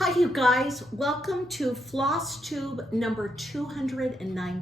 Hi you guys, welcome to FlossTube number 299.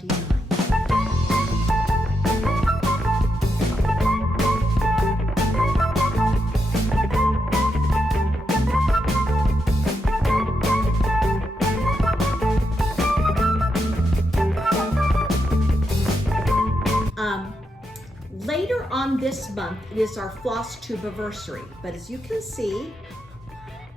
Later on this month, it is our FlossTube anniversary, but as you can see,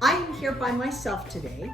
I am here by myself today.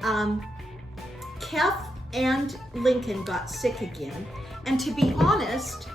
Kev and Lincoln got sick again. And to be honest,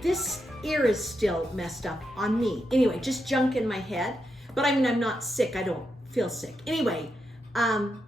this ear is still messed up on me. Anyway, just junk in my head. But I mean, I'm not sick. I don't feel sick. Anyway, I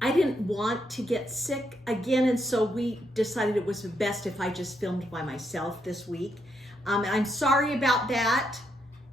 didn't want to get sick again. And so we decided it was best if I just filmed by myself this week. And I'm sorry about that.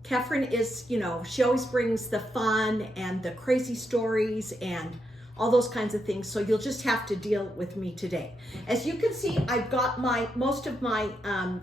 Catherine is, she always brings the fun and the crazy stories and all those kinds of things. So you'll just have to deal with me today. As you can see, I've got most of my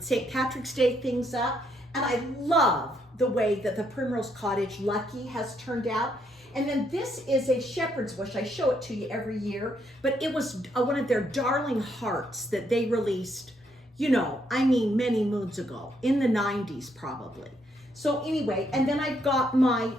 St. Patrick's Day things up, and I love the way that the Primrose Cottage Lucky has turned out. And then this is a shepherd's bush. I show it to you every year, but it was one of their darling hearts that they released, many moons ago, in the 90s probably. So anyway, and then I've got my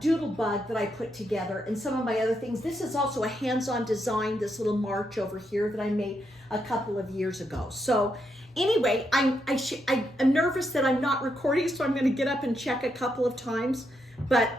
doodle bug that I put together and some of my other things. This is also a hands-on design, this little march over here that I made a couple of years ago. So anyway, I'm nervous that I'm not recording, so I'm going to get up and check a couple of times. But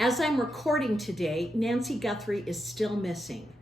as I'm recording today, Nancy Guthrie is still missing.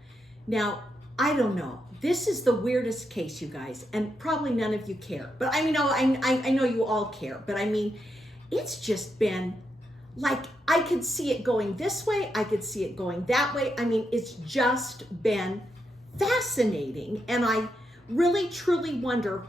Now, I don't know. This is the weirdest case, you guys, and probably none of you care. But I know you all care, but I mean, it's just been like, I could see it going this way, I could see it going that way. I mean, it's just been fascinating, and I really, truly wonder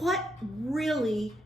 what really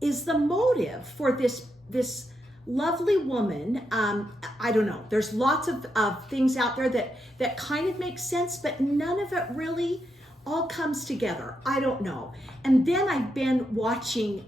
is the motive for this lovely woman. I don't know. There's lots of things out there that kind of make sense, but none of it really all comes together. I don't know. And then I've been watching,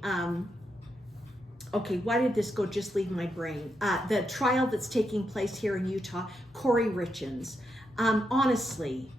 okay, why did this go just leave my brain? The trial that's taking place here in Utah, Corey Richins. Honestly,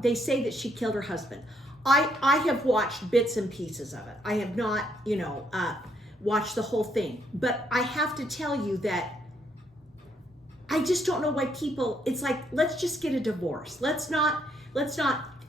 they say that she killed her husband. I have watched bits and pieces of it. I have not, watch the whole thing. But I have to tell you that I just don't know why people, it's like, let's just get a divorce. Let's not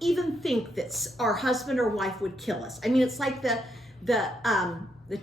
even think that our husband or wife would kill us. I mean, it's like the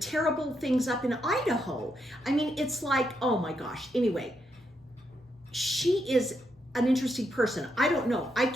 terrible things up in Idaho. I mean, it's like, oh my gosh. Anyway, she is an interesting person. I don't know. I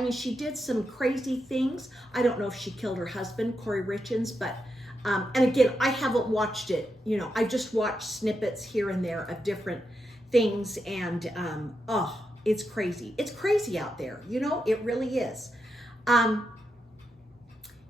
mean, she did some crazy things. I don't know if she killed her husband, Corey Richins, but and again, I haven't watched it. I just watched snippets here and there of different things, and oh, it's crazy. It's crazy out there. It really is.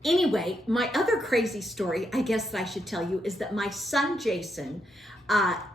Anyway, my other crazy story, I guess that I should tell you, is that my son Jason,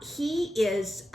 he is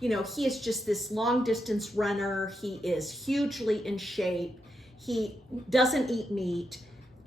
he is just this long distance runner. He is hugely in shape. He doesn't eat meat,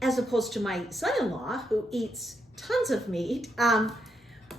as opposed to my son-in-law, who eats tons of meat.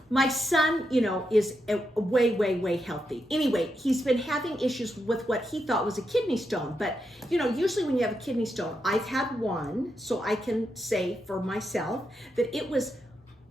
My son, is way, way, way healthy. Anyway, he's been having issues with what he thought was a kidney stone. But, usually when you have a kidney stone, I've had one, so I can say for myself that it was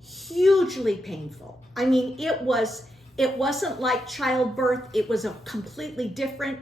hugely painful. I mean, it wasn't like childbirth. It was a completely different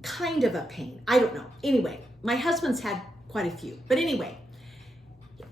kind of a pain. I don't know. Anyway, my husband's had quite a few. But anyway,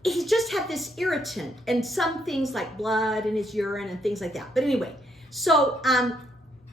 he just had this irritant and some things like blood in his urine and things like that. But anyway, so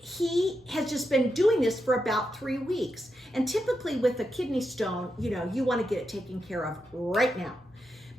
he has just been doing this for about 3 weeks. And typically with a kidney stone, you want to get it taken care of right now.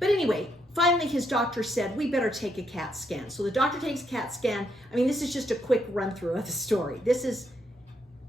But anyway, finally his doctor said, we better take a CAT scan. So the doctor takes a CAT scan. I mean, this is just a quick run through of the story. This is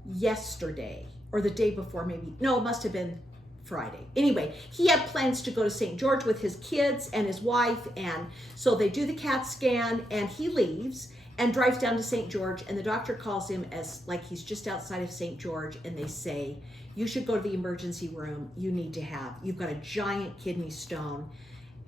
yesterday or the day before, maybe. No, it must have been Friday. Anyway, he had plans to go to St. George with his kids and his wife, and so they do the CAT scan, and he leaves and drives down to St. George, and the doctor calls him as like he's just outside of St. George, and they say, you should go to the emergency room. You've got a giant kidney stone,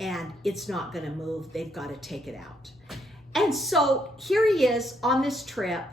and it's not going to move. They've got to take it out. And so here he is on this trip,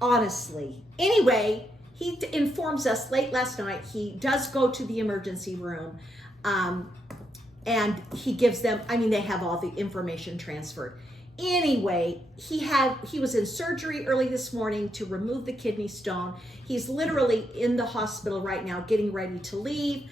honestly. Anyway, he informs us late last night he does go to the emergency room, and he gives them, I mean, they have all the information transferred. Anyway, he was in surgery early this morning to remove the kidney stone. He's literally in the hospital right now getting ready to leave.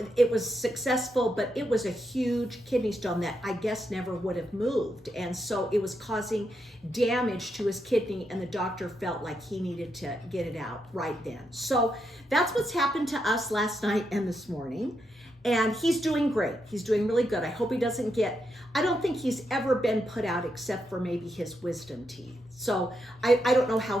It was successful, but it was a huge kidney stone that I guess never would have moved. And so it was causing damage to his kidney, and the doctor felt like he needed to get it out right then. So that's what's happened to us last night and this morning. And he's doing great. He's doing really good. I hope he doesn't get, I don't think he's ever been put out except for maybe his wisdom teeth. So I don't know how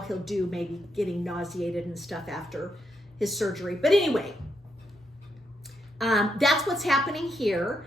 he'll do, maybe getting nauseated and stuff after his surgery. But anyway, that's what's happening here.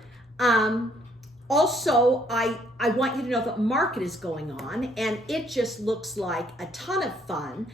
Also, I want you to know that market is going on, and it just looks like a ton of fun.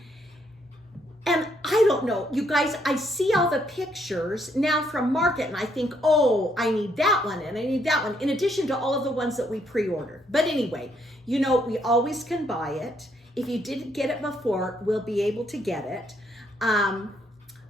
And I don't know, you guys, I see all the pictures now from market, and I think, oh, I need that one and I need that one, in addition to all of the ones that we pre-ordered. But anyway, you know, we always can buy it. If you didn't get it before, we'll be able to get it. I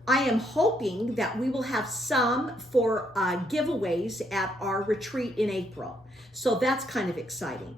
am hoping that we will have some for giveaways at our retreat in April. So that's kind of exciting.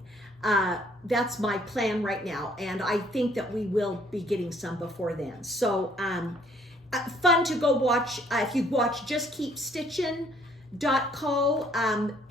That's my plan right now, and I think that we will be getting some before then. So fun to go watch. If you watch justkeepstitchin.co,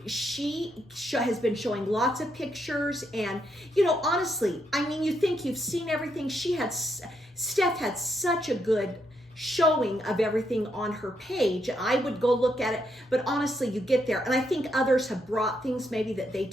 she has been showing lots of pictures, and you know, honestly, I mean, you think you've seen everything. Steph had such a good showing of everything on her page. I would go look at it, but honestly, you get there, and I think others have brought things maybe that they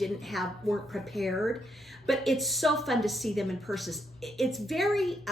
weren't prepared, but it's so fun to see them in person. It's very,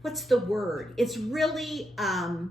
what's the word? It's really, I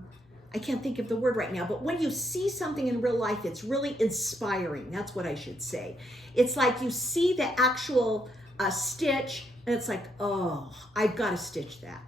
can't think of the word right now, but when you see something in real life, it's really inspiring. That's what I should say. It's like you see the actual stitch, and it's like, oh, I've got to stitch that.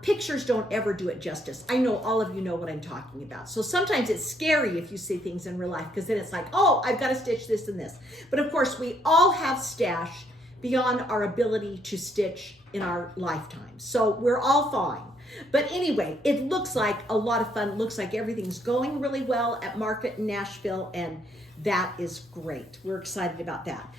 Pictures don't ever do it justice. I know all of you know what I'm talking about. So sometimes it's scary if you see things in real life, because then it's like, oh, I've got to stitch this and this. But of course, we all have stash beyond our ability to stitch in our lifetime. So we're all fine. But anyway, it looks like a lot of fun. It looks like everything's going really well at Market in Nashville, and that is great. We're excited about that.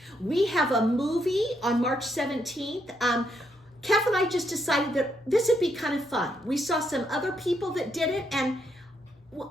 We have a movie on March 17th. Kev and I just decided that this would be kind of fun. We saw some other people that did it, and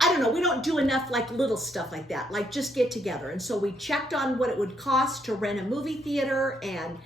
I don't know, we don't do enough like little stuff like that, like just get together. And so we checked on what it would cost to rent a movie theater, and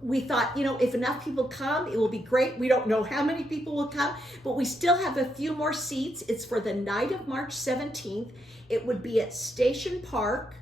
we thought, you know, if enough people come, it will be great. We don't know how many people will come, but we still have a few more seats. It's for the night of March 17th. It would be at Station Park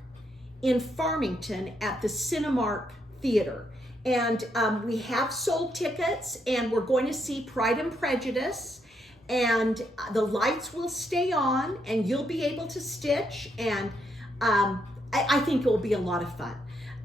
in Farmington at the Cinemark Theater. And we have sold tickets, and we're going to see Pride and Prejudice, and the lights will stay on, and you'll be able to stitch, and I think it will be a lot of fun.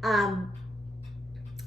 And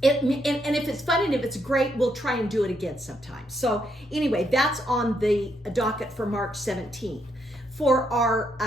if it's fun and if it's great, we'll try and do it again sometime. So anyway, that's on the docket for March 17th. For our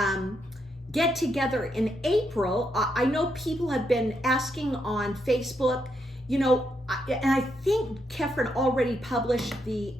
get together in April, I know people have been asking on Facebook, you know, and I think Kefren already published the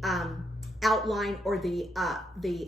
outline or the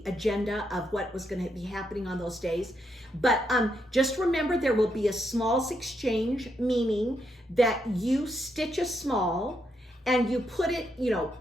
agenda of what was going to be happening on those days. But just remember, there will be a smalls exchange, meaning that you stitch a small and you put it, you know,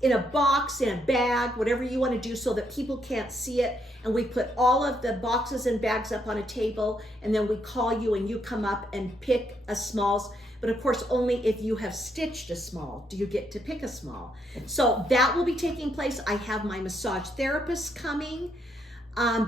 in a box, in a bag, whatever you want to do, so that people can't see it. And we put all of the boxes and bags up on a table, and then we call you and you come up and pick a smalls. But of course, only if you have stitched a small do you get to pick a small. So that will be taking place. I have my massage therapists coming.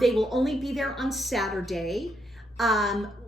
They will only be there on Saturday.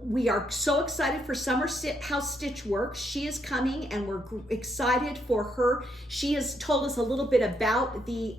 We are so excited for Summer House Stitche Works. She is coming, and we're excited for her. She has told us a little bit about the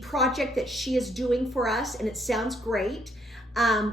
project that she is doing for us, and it sounds great.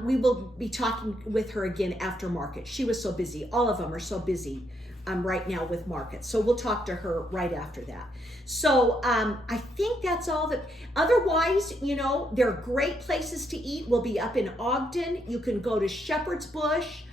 We will be talking with her again after market. She was so busy. All of them are so busy right now with market. So we'll talk to her right after that. So I think that's all that, otherwise, you know, there are great places to eat. We'll be up in Ogden. You can go to Shepherd's Bush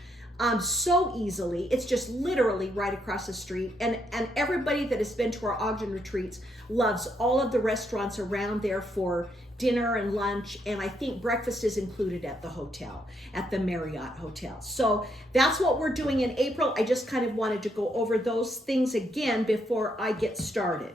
so easily. It's just literally right across the street. And everybody that has been to our Ogden retreats loves all of the restaurants around there for dinner and lunch, and I think breakfast is included at the hotel, at the Marriott Hotel. So that's what we're doing in April. I just kind of wanted to go over those things again before I get started.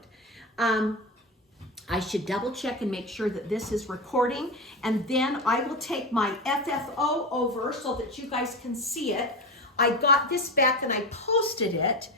I should double check and make sure that this is recording, and then I will take my FFO over so that you guys can see it. I got this back and I posted it.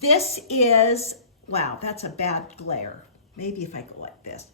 This is, wow, that's a bad glare. Maybe if I go like this.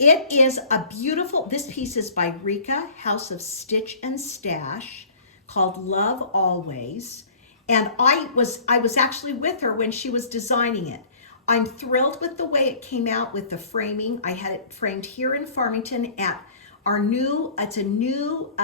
It is a beautiful, this piece is by Rika, House of Stitch and Stash, called Love Always. And I was actually with her when she was designing it. I'm thrilled with the way it came out with the framing. I had it framed here in Farmington at our new, it's a new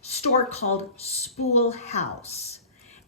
store called Spool House.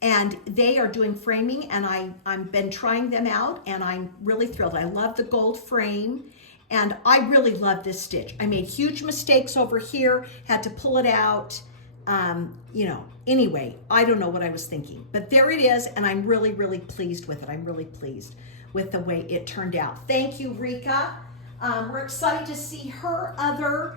And they are doing framing, and I've been trying them out, and I'm really thrilled. I love the gold frame. And I really love this stitch. I made huge mistakes over here, had to pull it out. You know, anyway, I don't know what I was thinking, but there it is. And I'm really, really pleased with it. I'm really pleased with the way it turned out. Thank you, Rika. We're excited to see her other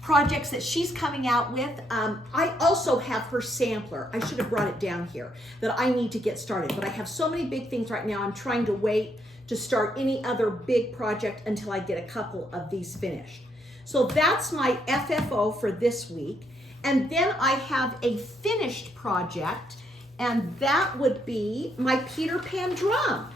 projects that she's coming out with. I also have her sampler. I should have brought it down here that I need to get started, but I have so many big things right now. I'm trying to wait to start any other big project until I get a couple of these finished. So that's my FFO for this week. And then I have a finished project, and that would be my Peter Pan drum.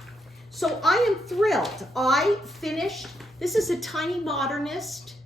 So I am thrilled. I finished, this is a tiny modernist,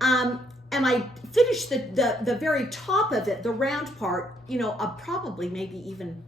and I finished the very top of it, the round part, you know, probably maybe even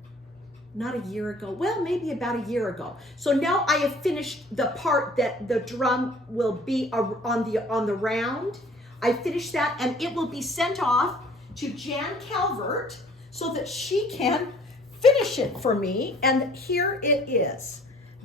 not a year ago, well, maybe about a year ago. So now I have finished the part that the drum will be on the round. I finished that, and it will be sent off to Jan Calvert so that she can finish it for me. And here it is.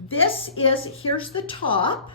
Here's the top.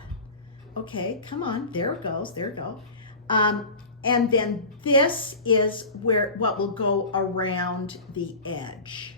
Okay, come on, there it goes, there it goes. And then this is what will go around the edge.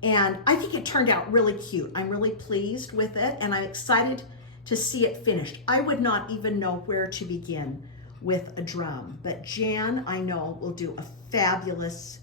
And I think it turned out really cute. I'm really pleased with it, and I'm excited to see it finished. I would not even know where to begin with a drum, but Jan, I know, will do a fabulous,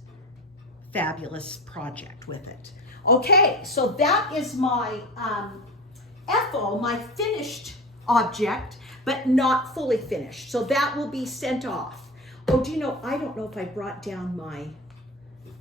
fabulous project with it. Okay, so that is my FO, my finished object, but not fully finished. So that will be sent off. Oh, do you know, I don't know if I brought down my,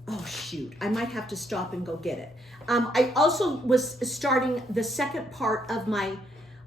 oh shoot, I might have to stop and go get it. I also was starting the second part of my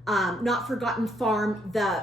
Not Forgotten Farm, the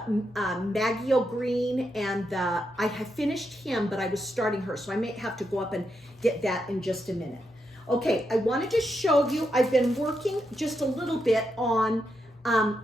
Maggio Green, and I have finished him, but I was starting her, so I may have to go up and get that in just a minute. Okay, I wanted to show you, I've been working just a little bit on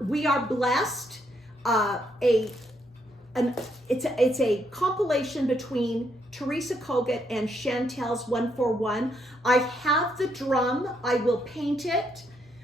We Are Blessed. It's a compilation between Teresa Kogut and Chantel's 141. I have the drum. I will paint it.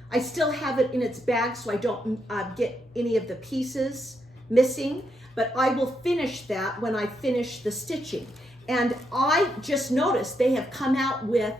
I still have it in its bag so I don't get any of the pieces missing, but I will finish that when I finish the stitching. And I just noticed they have come out with,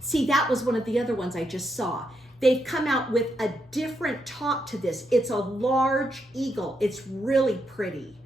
see, that was one of the other ones I just saw. They've come out with a different top to this. It's a large eagle. It's really pretty.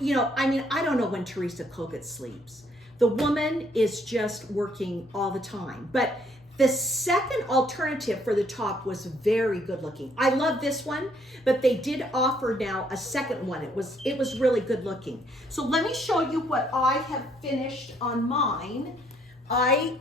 You know, I mean, I don't know when Teresa Kogut sleeps. The woman is just working all the time. But the second alternative for the top was very good looking. I love this one, but they did offer now a second one. It was really good looking. So let me show you what I have finished on mine. I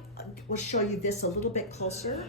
will show you this a little bit closer.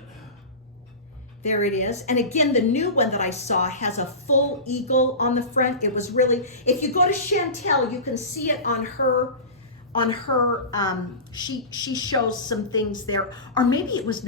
There it is. And again, the new one that I saw has a full eagle on the front. It was really, if you go to Chantel, you can see it on her, she shows some things there. Or maybe it was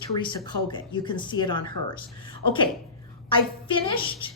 Teresa Kogut. You can see it on hers. Okay, I finished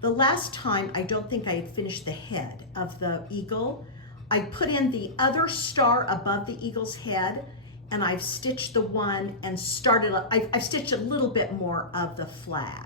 the last time, I don't think I had finished the head of the eagle. I put in the other star above the eagle's head, and I've stitched the one and started, I've stitched a little bit more of the flag.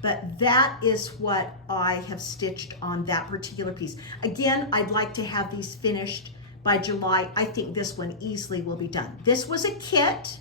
But that is what I have stitched on that particular piece. Again, I'd like to have these finished by July. I think this one easily will be done. This was a kit.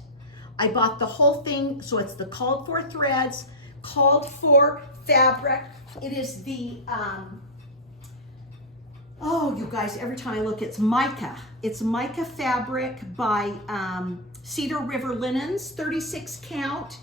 I bought the whole thing, so it's the called for threads, called for fabric. It is the, oh, you guys, every time I look, it's mica. It's mica fabric by Cedar River Linens, 36 count.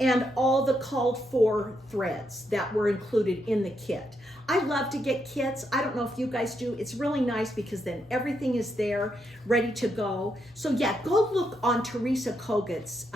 And all the called for threads that were included in the kit. I love to get kits. I don't know if you guys do. It's really nice because then everything is there, ready to go. So yeah, go look on Teresa Koget's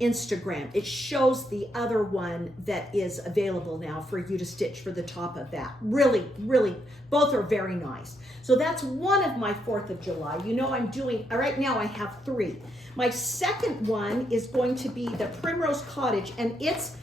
Instagram. It shows the other one that is available now for you to stitch for the top of that. Really, really, both are very nice. So that's one of my 4th of July. You know I'm doing, right now I have 3. My second one is going to be the Primrose Cottage, and it's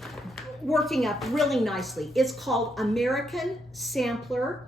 working up really nicely. It's called American Sampler.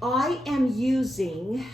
I am using,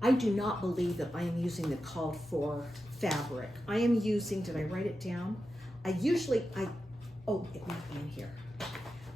I do not believe that I am using the called for fabric. I am using, did I write it down? Oh, it might be in here.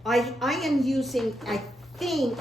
I am using, I think,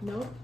nope.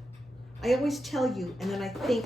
I always tell you, and then I think,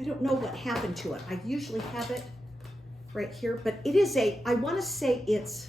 I don't know what happened to it. I usually have it right here, but it is I want to say it's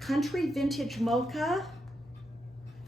Country Vintage Mocha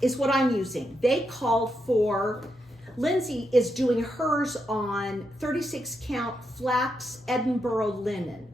is what I'm using. They called for, Lindsay is doing hers on 36 count flax Edinburgh linen.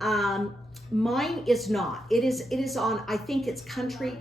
Mine is not. It is on, I think it's Country,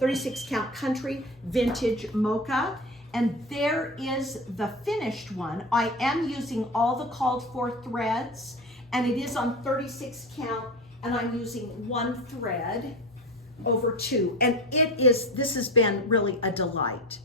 36 count Country Vintage Mocha. And there is the finished one. I am using all the called for threads, and it is on 36 count, and I'm using 1 thread over 2. And this has been really a delight.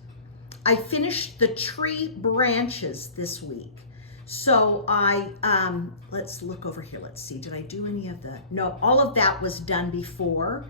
I finished the tree branches this week. So let's look over here. Let's see, did I do any of no, all of that was done before.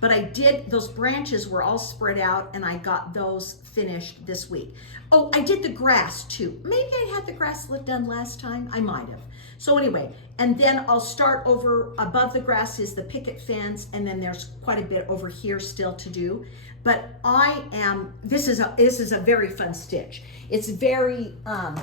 But I did, those branches were all spread out, and I got those finished this week. Oh, I did the grass too. Maybe I had the grass done last time. I might have. So anyway, and then I'll start over above the grass is the picket fence, and then there's quite a bit over here still to do. But this is a very fun stitch. It's very, I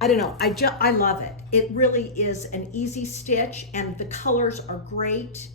don't know, I love it. It really is an easy stitch, and the colors are great.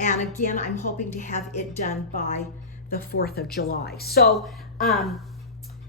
And again, I'm hoping to have it done by the 4th of July. So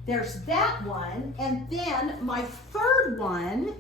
there's that one. And then my third one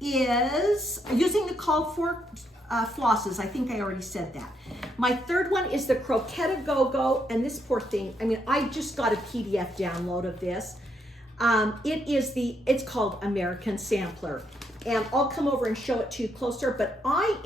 is using the called for flosses. I think I already said that. My third one is the Croetta GoGo. And this poor thing, I mean, I just got a PDF download of this. It's called American Sampler. And I'll come over and show it to you closer. But I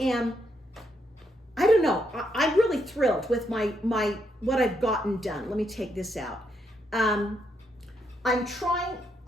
don't know. I'm really thrilled with what I've gotten done. Let me take this out.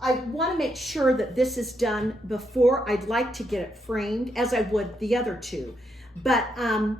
I want to make sure that this is done before. I'd like to get it framed as I would the other 2. But I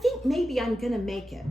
think maybe I'm going to make it.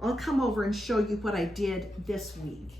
I'll come over and show you what I did this week.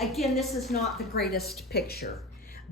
Again, this is not the greatest picture,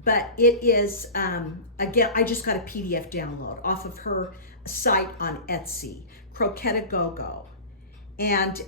but it is, again, I just got a PDF download off of her site on Etsy, Croetta GoGo. And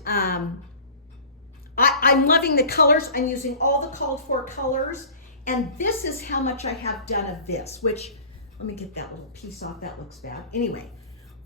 I'm loving the colors. I'm using all the called for colors. And this is how much I have done of this, which, let me get that little piece off. That looks bad. Anyway,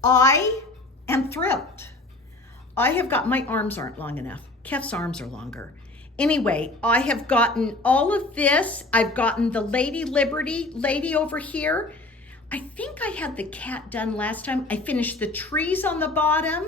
I am thrilled. I have got, my arms aren't long enough. Kef's arms are longer. Anyway, I have gotten all of this. I've gotten the Lady Liberty lady over here. I think I had the cat done last time. I finished the trees on the bottom.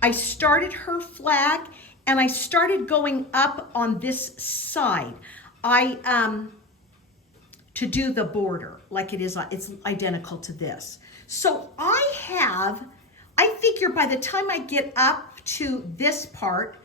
I started her flag, and I started going up on this side. To do the border like it is, it's identical to this. So I figure by the time I get up to this part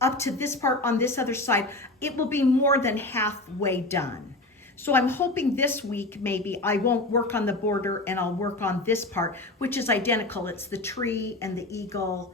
on this other side, it will be more than halfway done. So I'm hoping this week maybe I won't work on the border and I'll work on this part, which is identical. It's the tree and the eagle.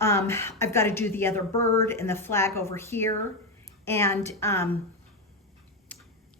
I've got to do the other bird and the flag over here. And I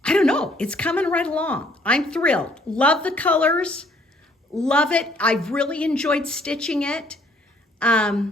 don't know, it's coming right along. I'm thrilled. Love the colors, love it. I've really enjoyed stitching it. I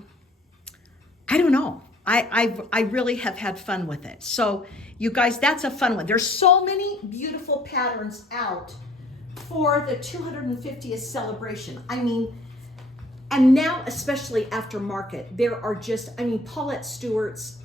don't know. I really have had fun with it. So you guys, that's a fun one. There's so many beautiful patterns out for the 250th celebration. I mean, and now especially after market, there are just, I mean, Paulette Stewart's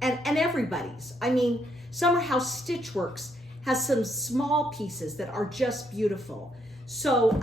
and everybody's. I mean, Summer House Stitche Works has some small pieces that are just beautiful. So,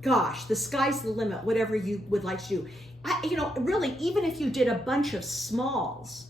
gosh, the sky's the limit, whatever you would like to do. You know, really, even if you did a bunch of smalls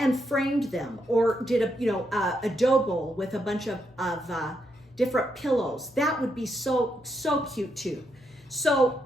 and framed them, or did a dough bowl with a bunch of different pillows, that would be so cute too. So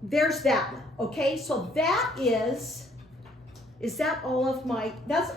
there's that one. Okay, so that is that all of my, that's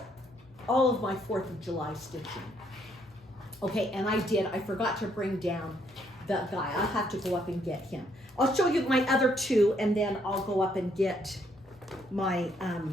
all of my 4th of July stitching. Okay, and I forgot to bring down the guy. I'll have to go up and get him. I'll show you my other two, and then I'll go up and get my not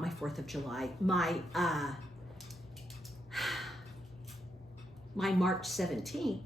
my 4th of July, my March 17th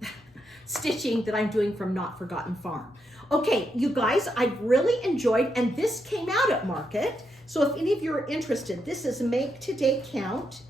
stitching that I'm doing from Not Forgotten Farm. Okay, you guys, I've really enjoyed, and this came out at market. So if any of you are interested, this is Make Today Count.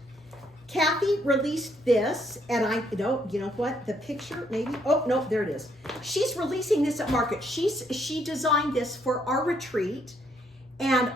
Kathy released this, and you know what, the picture maybe, oh no, there it is. She's releasing this at market. She designed this for our retreat, and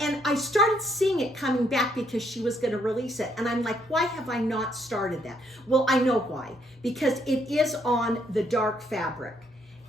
I started seeing it coming back because she was going to release it, and I'm like, why have I not started that? Well, I know why, because it is on the dark fabric,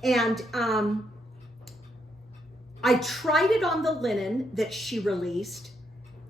and I tried it on the linen that she released,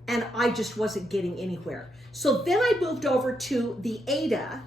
and I just wasn't getting anywhere. So then I moved over to the Ada,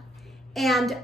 and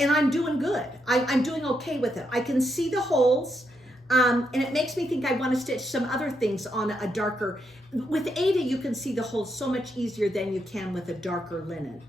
I'm doing good. I'm doing okay with it. I can see the holes, and it makes me think I want to stitch some other things on a darker. With Ada, you can see the holes so much easier than you can with a darker linen.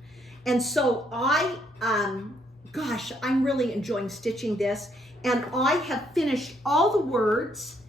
And so gosh, I'm really enjoying stitching this, and I have finished all the words.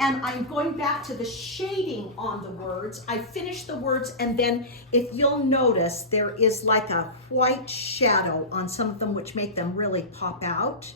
And I'm going back to the shading on the words. I finished the words, and then if you'll notice, there is like a white shadow on some of them, which make them really pop out.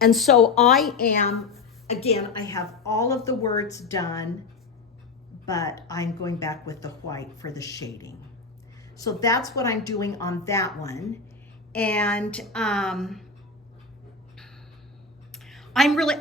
And so I have all of the words done, but I'm going back with the white for the shading. So that's what I'm doing on that one. And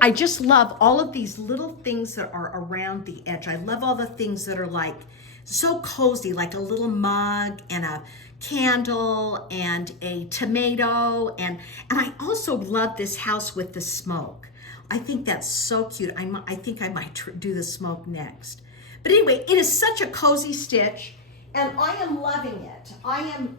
I just love all of these little things that are around the edge. I love all the things that are like so cozy, like a little mug and a candle and a tomato. And I also love this house with the smoke. I think that's so cute. I think I might do the smoke next. But anyway, it is such a cozy stitch, and I am loving it. I am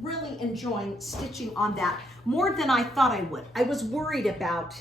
really enjoying stitching on that more than I thought I would. I was worried about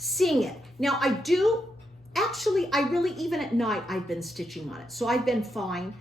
seeing it. Now I really, even at night, I've been stitching on it. So I've been fine.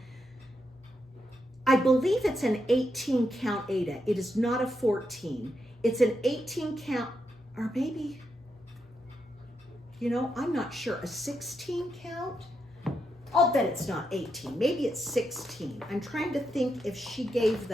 I believe it's an 18 count Ada. It is not a 14. It's an 18 count, or maybe, I'm not sure, a 16 count? I'll bet it's not 18. Maybe it's 16. I'm trying to think if she gave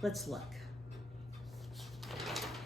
let's look.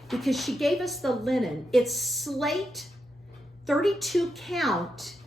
Because she gave us the linen. It's slate, 32 count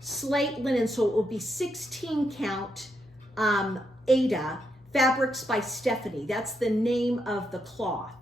slate linen, so it will be 16 count Ada, Fabrics by Stephanie. That's the name of the cloth.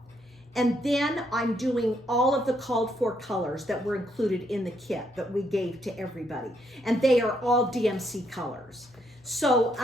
And then I'm doing all of the called for colors that were included in the kit that we gave to everybody. And they are all DMC colors. So,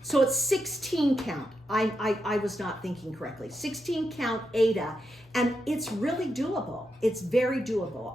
so it's 16 count. I was not thinking correctly. 16 count Ada, and it's really doable. It's very doable.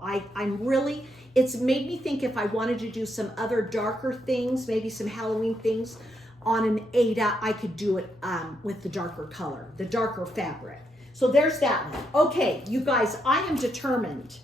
It's made me think if I wanted to do some other darker things, maybe some Halloween things on an Ada, I could do it with the darker color, the darker fabric. So there's that one. Okay, you guys, I am determined.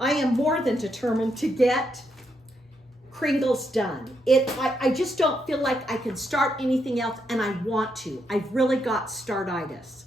I am more than determined to get Kringles done. I just don't feel like I can start anything else, and I want to. I've really got startitis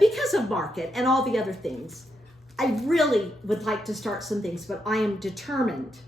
because of market and all the other things. I really would like to start some things, but I am determined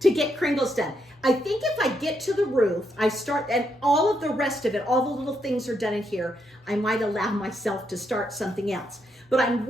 to get Kringles done. I think if I get to the roof, I start, and all of the rest of it, all the little things are done in here, I might allow myself to start something else. But I'm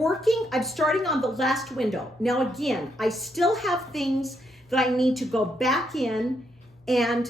starting on the last window. Now again, I still have things that I need to go back in and,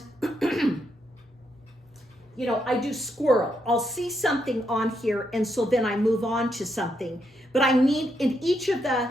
you know, I do squirrel. I'll see something on here, and so then I move on to something. But I need, in each of the,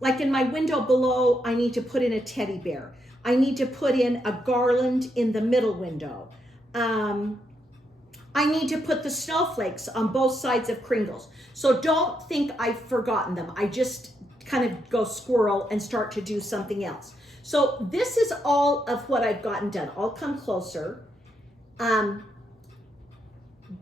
like in my window below, I need to put in a teddy bear. I need to put in a garland in the middle window. I need to put the snowflakes on both sides of Kringles. So don't think I've forgotten them. I just kind of go squirrel and start to do something else. So this is all of what I've gotten done. I'll come closer.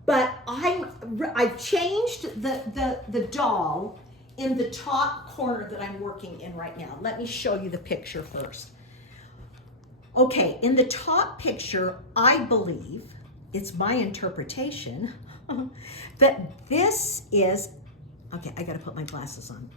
But I've changed the doll in the top corner that I'm working in right now. Let me show you the picture first. Okay, in the top picture, I believe, it's my interpretation, that this is, okay, I gotta put my glasses on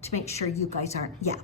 to make sure you guys aren't, yeah.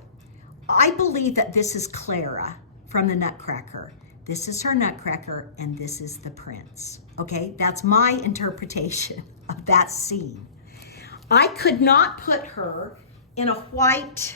I believe that this is Clara from the Nutcracker. This is her Nutcracker, and this is the prince, okay? That's my interpretation of that scene. I could not put her in a white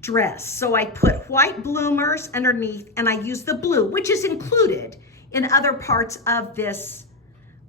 dress, so I put white bloomers underneath, and I used the blue, which is included in other parts of this,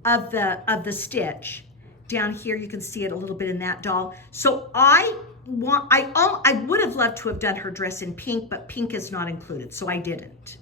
of the stitch. Down here, you can see it a little bit in that doll. So I would have loved to have done her dress in pink, but pink is not included, so I didn't.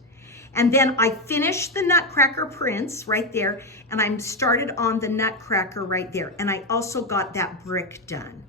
And then I finished the Nutcracker prince right there, and I started on the Nutcracker right there. And I also got that brick done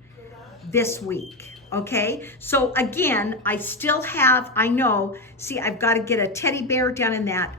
this week, okay? So again, I still have, I know, see, I've got to get a teddy bear down in that,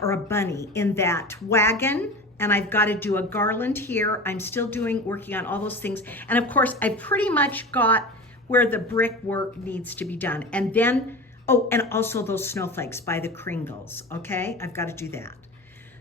or a bunny in that wagon, and I've got to do a garland here. I'm still working on all those things. And of course, I pretty much got where the brick work needs to be done. And then, oh, and also those snowflakes by the Kringles, okay? I've got to do that.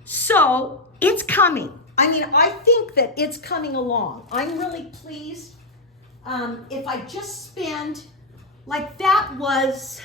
So it's coming. I mean, I think that it's coming along. I'm really pleased. If I just spend, like that was,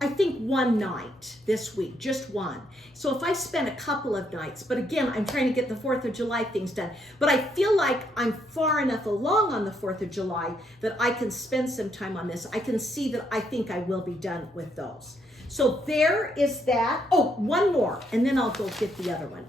I think one night this week, just one. So if I spend a couple of nights, but again, I'm trying to get the 4th of July things done, but I feel like I'm far enough along on the 4th of July that I can spend some time on this. I can see that I think I will be done with those. So there is that. Oh, one more, and then I'll go get the other one.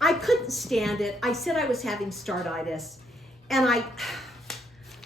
I couldn't stand it. I said I was having startitis, and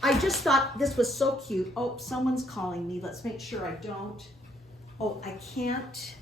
I just thought this was so cute. Oh, someone's calling me. Let's make sure I don't. Oh, I can't.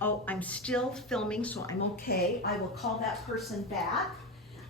Oh, I'm still filming, so I'm okay. I will call that person back.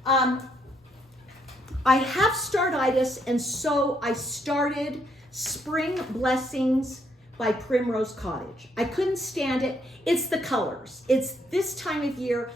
I have startitis, and so I started Spring Blessings by Primrose Cottage. I couldn't stand it. It's the colors. It's this time of year.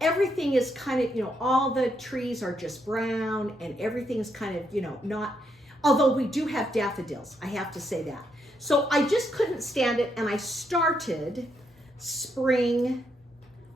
Everything is kind of, you know, all the trees are just brown, and everything is kind of, you know, not, although we do have daffodils, I have to say that. So I just couldn't stand it, and I started Spring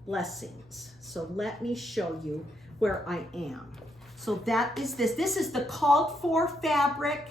Blessings. So let me show you where I am. So that is this. This is the called for fabric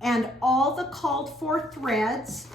and all the called for threads.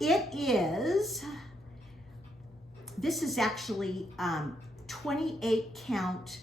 It is, this is actually 28 count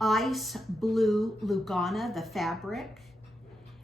ice blue Lugana, the fabric,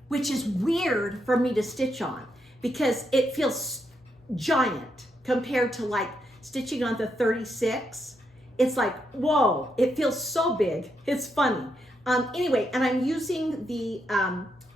which is weird for me to stitch on because it feels giant compared to like stitching on the 36. It's like, whoa, it feels so big. It's funny. Anyway, and I'm using the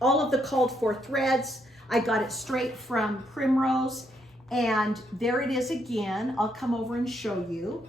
all of the called for threads. I got it straight from Primrose, and there it is again. I'll come over and show you.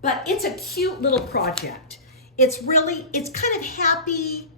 But it's a cute little project. It's really, it's kind of happy.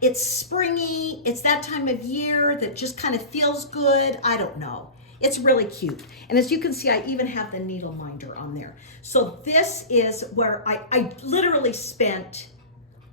It's springy. It's that time of year that just kind of feels good. I don't know. It's really cute. And as you can see, I even have the needle minder on there. So this is where I literally spent,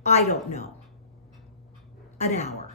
I don't know, an hour.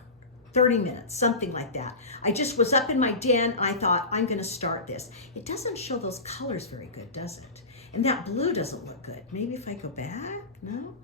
30 minutes, something like that. I just was up in my den. I thought, I'm gonna start this. It doesn't show those colors very good, does it? And that blue doesn't look good. Maybe if I go back, no?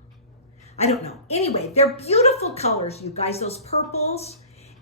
I don't know. Anyway, they're beautiful colors, you guys, those purples,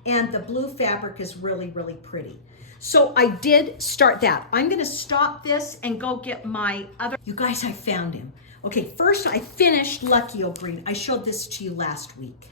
and the blue fabric is really, really pretty. So I did start that. I'm gonna stop this and go get my other, you guys, I found him. Okay, first I finished Lucky O'Green. I showed this to you last week.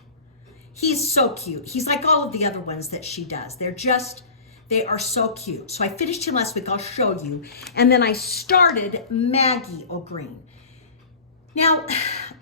He's so cute. He's like all of the other ones that she does. They are so cute. So I finished him last week, I'll show you. And then I started Maggie O'Green. Now,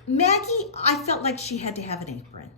Maggie, I felt like she had to have an apron.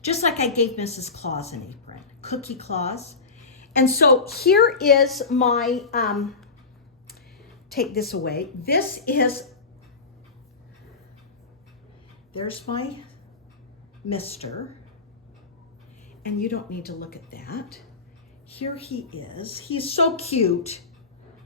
Just like I gave Mrs. Claus an apron, Cookie Claus. And so here is my, take this away. This is, there's my mister. And you don't need to look at that. Here he is. He's so cute.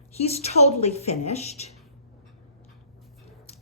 He's totally finished.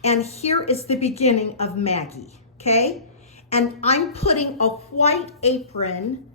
And here is the beginning of Maggie, okay? And I'm putting a white apron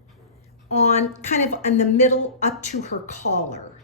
on kind of in the middle up to her collar.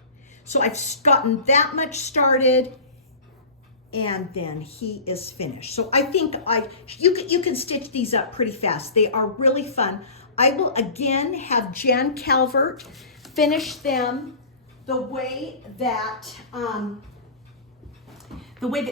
So I've gotten that much started, and then he is finished. So I think you can stitch these up pretty fast. They are really fun. I will again have Jan Calvert finish them the way that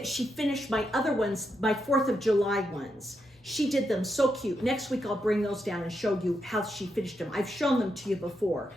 she finished my other ones, my 4th of July ones. She did them so cute. Next week I'll bring those down and show you how she finished them. I've shown them to you before,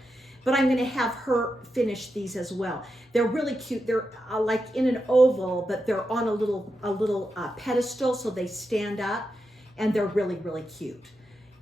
but I'm gonna have her finish these as well. They're really cute. They're like in an oval, but they're on a little pedestal, so they stand up, and they're really, really cute.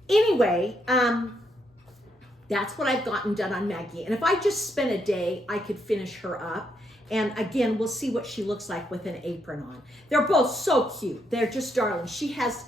Anyway, that's what I've gotten done on Maggie. And if I just spent a day, I could finish her up. And again, we'll see what she looks like with an apron on. They're both so cute. They're just darling. She has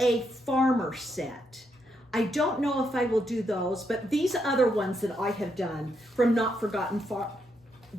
a farmer set. I don't know if I will do those, but these other ones that I have done from Not Forgotten Farm,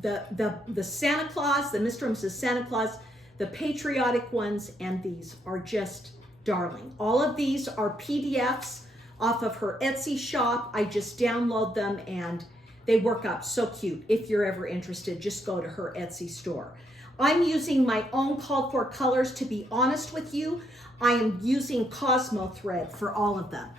the Santa Claus, the Mr. and Mrs. Santa Claus, the patriotic ones, and these are just darling. All of these are PDFs off of her Etsy shop. I just download them and they work up so cute. If you're ever interested, just go to her Etsy store. I'm using my own called for colors. To be honest with you, I am using Cosmo thread for all of them.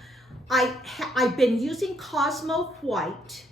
I've been using Cosmo white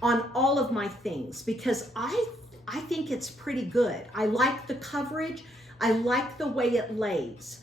on all of my things because I think it's pretty good. I like the coverage. I like the way it lays.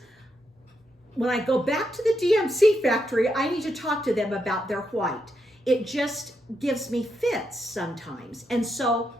When I go back to the DMC factory, I need to talk to them about their white. It just gives me fits sometimes. And so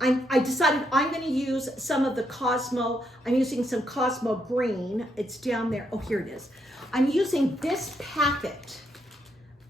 I decided I'm going to use some of the Cosmo. I'm using some Cosmo green. It's down there. Oh, here it is. I'm using this packet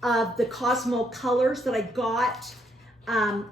of the Cosmo colors that I got.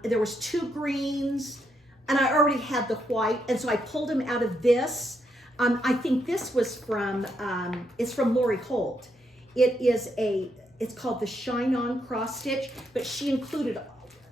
There was 2 greens, and I already had the white, and so I pulled them out of this. I think this was from, it's from Lori Holt. It's called the Shine On Cross Stitch, but she included,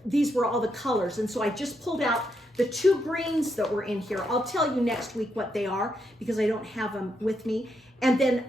these were all the colors. And so I just pulled out the 2 greens that were in here. I'll tell you next week what they are because I don't have them with me. And then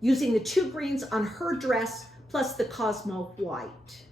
using the 2 greens on her dress plus the Cosmo white.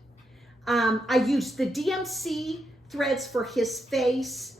I used the DMC threads for his face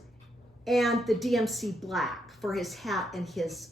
and the DMC black for his hat and his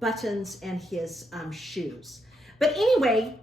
buttons and his shoes. But anyway,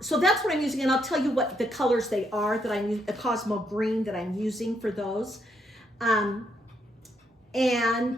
so that's what I'm using, and I'll tell you what the colors they are that I'm using, the Cosmo green that I'm using for those. And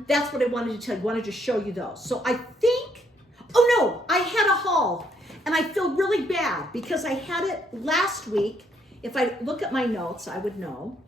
that's what I wanted to tell you, wanted to show you those. So I think, oh no, I had a haul, and I feel really bad because I had it last week. If I look at my notes, I would know.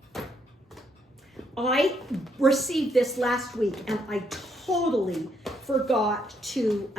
I received this last week, and I totally forgot to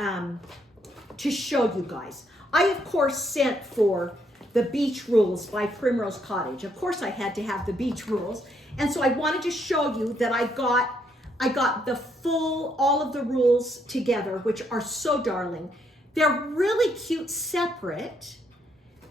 show you guys. I, of course, sent for the Beach Rules by Primrose Cottage. Of course, I had to have the Beach Rules. And so I wanted to show you that I got the full, all of the rules together, which are so darling. They're really cute separate.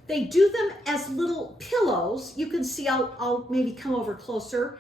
They do them as little pillows. You can see, I'll maybe come over closer.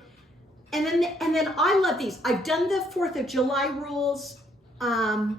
And then I love these. I've done the 4th of July rules. I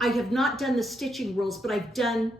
have not done the stitching rules, but I've done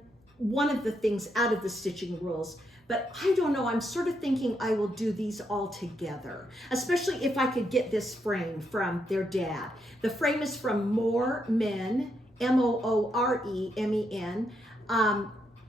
one of the things out of the stitching rules. But I don't know, I'm sort of thinking I will do these all together, especially if I could get this frame from their dad. The frame is from More Men, Mooremen.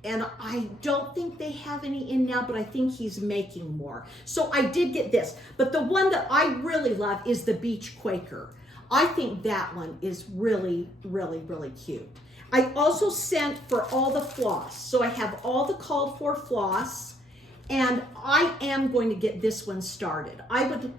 And I don't think they have any in now, but I think he's making more. So I did get this. But the one that I really love is the Beach Quaker. I think that one is really, really, really cute. I also sent for all the floss. So I have all the called for floss, and I am going to get this one started. I would,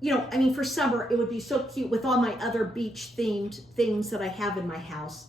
you know, I mean, for summer, it would be so cute with all my other beach themed things that I have in my house.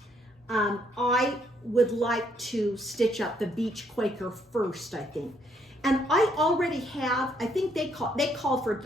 I would like to stitch up the Beach Quaker first, I think. And I already have, I think they called for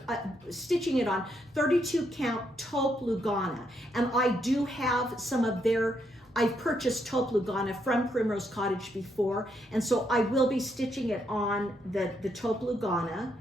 stitching it on 32 count taupe Lugana. And I do have some of their, I've purchased taupe Lugana from Primrose Cottage before. And so I will be stitching it on the taupe Lugana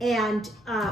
and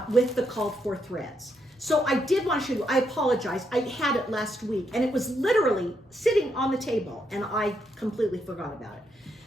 with the called for threads. So I did want to show you, I apologize, I had it last week and it was literally sitting on the table and I completely forgot about it.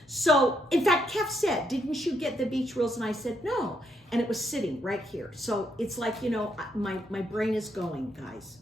So in fact, Kef said, didn't you get the beach rules? And I said, no. And it was sitting right here. So it's like, you know, my brain is going, guys.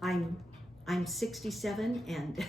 I'm 67 and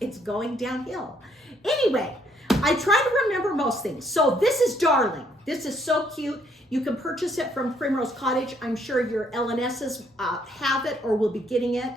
it's going downhill. Anyway, I try to remember most things. So this is Darling. This is so cute. You can purchase it from Primrose Cottage. I'm sure your LNSs have it or will be getting it.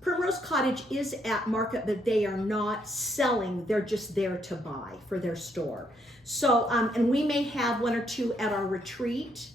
Primrose Cottage is at market, but they are not selling. They're just there to buy for their store. So, and we may have one or two at our retreat.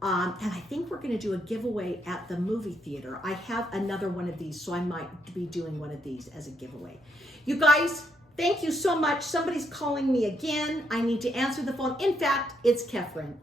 And I think we're going to do a giveaway at the movie theater. I have another one of these, so I might be doing one of these as a giveaway. You guys, thank you so much. Somebody's calling me again. I need to answer the phone. In fact, it's Kefren.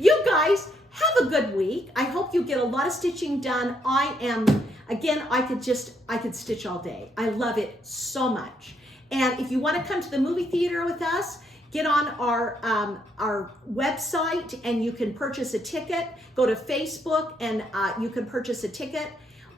You guys, have a good week. I hope you get a lot of stitching done. Again, I could stitch all day. I love it so much. And if you want to come to the movie theater with us, get on our website and you can purchase a ticket. Go to Facebook and you can purchase a ticket,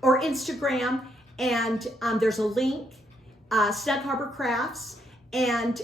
or Instagram, and there's a link, Snug Harbor Crafts. And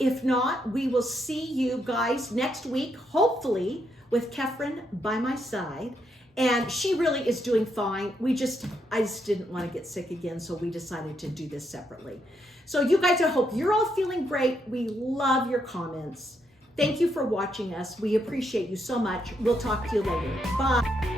if not, we will see you guys next week, hopefully with Kefren by my side. And she really is doing fine. I just didn't want to get sick again, so we decided to do this separately. So you guys, I hope you're all feeling great. We love your comments. Thank you for watching us. We appreciate you so much. We'll talk to you later. Bye.